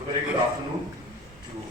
So very good afternoon to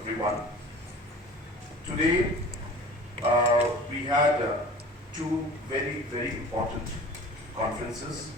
everyone. Today we had two very important conferences,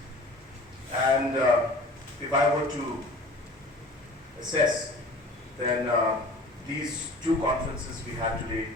and if I were to assess, then these two conferences we had today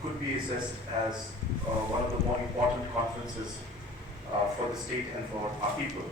could be assessed as one of the more important conferences for the state and for our people.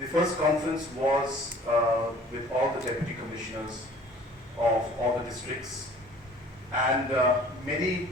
The first conference was with all the deputy commissioners of all the districts, and many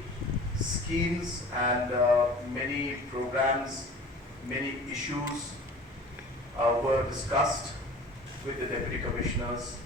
schemes and many programs, many issues were discussed with the deputy commissioners,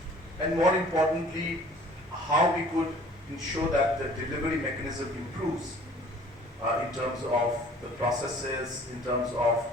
and more importantly, how we could ensure that the delivery mechanism improves in terms of the processes, in terms of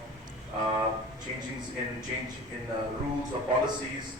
change in rules or policies,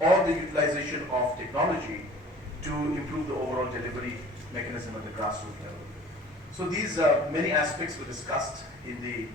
or the utilization of technology to improve the overall delivery mechanism at the grassroots level. So these many aspects were discussed in the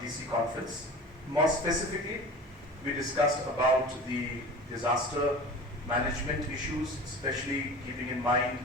DC conference. More specifically, we discussed about the disaster management issues, especially keeping in mind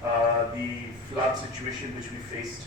the flood situation which we faced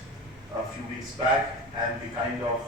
a few weeks back, and the kind of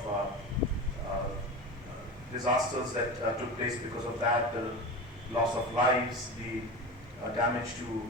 disasters that took place because of that, the loss of lives, the damage to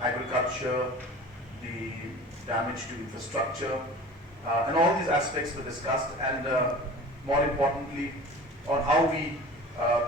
agriculture, the damage to infrastructure, and all these aspects were discussed, and more importantly, on how we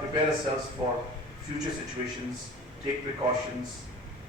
prepare ourselves for future situations, take precautions,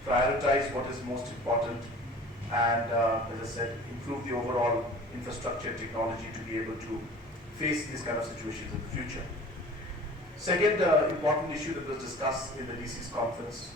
prioritize what is most important, and as I said, improve the overall infrastructure and technology to be able to face these kind of situations in the future. Second important issue that was discussed in the DC's conference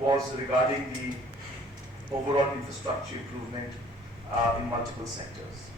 was regarding the overall infrastructure improvement in multiple sectors.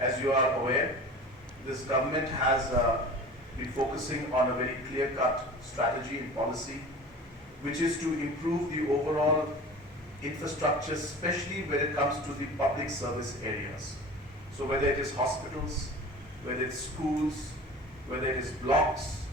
As you are aware, this government has been focusing on a very clear-cut strategy and policy, which is to improve the overall infrastructure, especially when it comes to the public service areas. So whether it is hospitals, whether it's schools, whether it is blocks,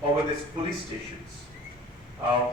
or whether it's police stations,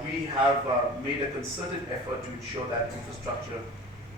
we have made a concerted effort to ensure that infrastructure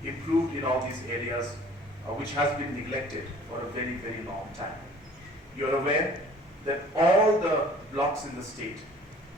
improved in all these areas, which has been neglected for a very long time. You're aware that all the blocks in the state,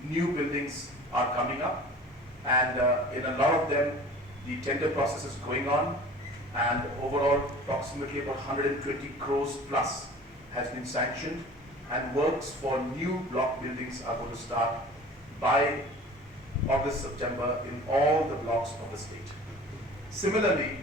new buildings are coming up, and in a lot of them, the tender process is going on, and overall approximately about 120 crores plus has been sanctioned, and works for new block buildings are going to start by August, September in all the blocks of the state. Similarly,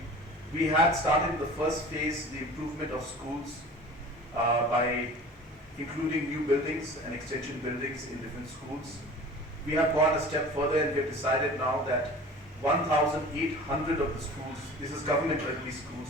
we had started the first phase, the improvement of schools, by including new buildings and extension buildings in different schools. We have gone a step further, and we have decided now that 1,800 of the schools, this is government-friendly schools,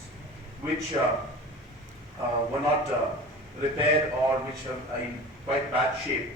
which were not repaired or which are in quite bad shape,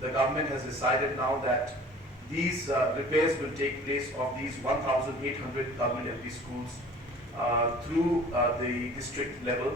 the government has decided now that these repairs will take place of these 1,800 government-friendly schools through the district level,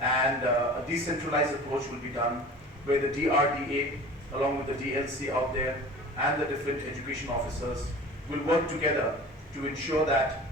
and a decentralized approach will be done where the DRDA along with the DLC out there and the different education officers will work together to ensure that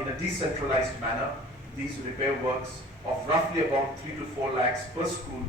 in a decentralized manner, these repair works of roughly about 3 to 4 lakhs per school,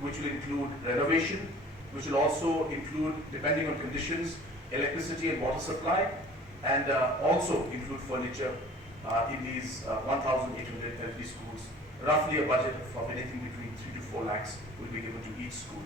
which will include renovation, which will also include, depending on conditions, electricity and water supply, and also include furniture in these 1,800 LP schools. Roughly a budget of anything between 3 to 4 lakhs will be given to each school.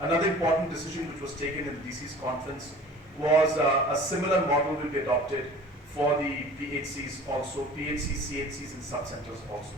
Another important decision which was taken in the DC's conference was a similar model will be adopted for the PHCs also, PHCs, CHCs and sub-centers also.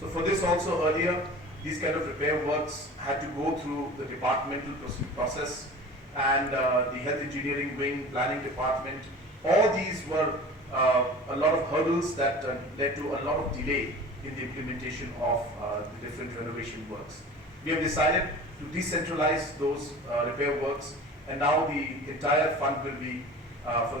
So for this also earlier, these kind of repair works had to go through the departmental process, and the health engineering wing, planning department. All these were a lot of hurdles that led to a lot of delay in the implementation of the different renovation works. We have decided to decentralize those repair works, and now the entire fund will be for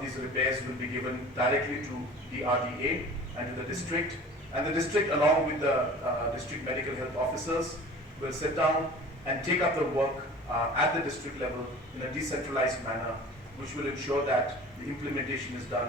these repairs will be given directly to the RDA and to the district, and the district along with the district medical health officers will sit down and take up the work at the district level in a decentralized manner, which will ensure that the implementation is done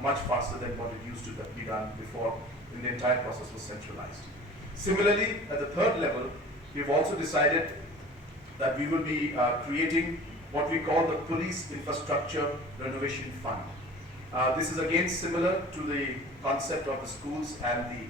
much faster than what it used to be done before, when the entire process was centralized. Similarly, at the third level, we've also decided that we will be creating what we call the Police Infrastructure Renovation Fund. This is again similar to the concept of the schools and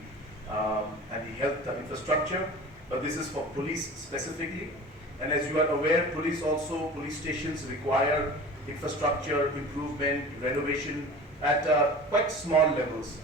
the health infrastructure, but this is for police specifically. And as you are aware, police stations require infrastructure improvement, renovation at quite small levels.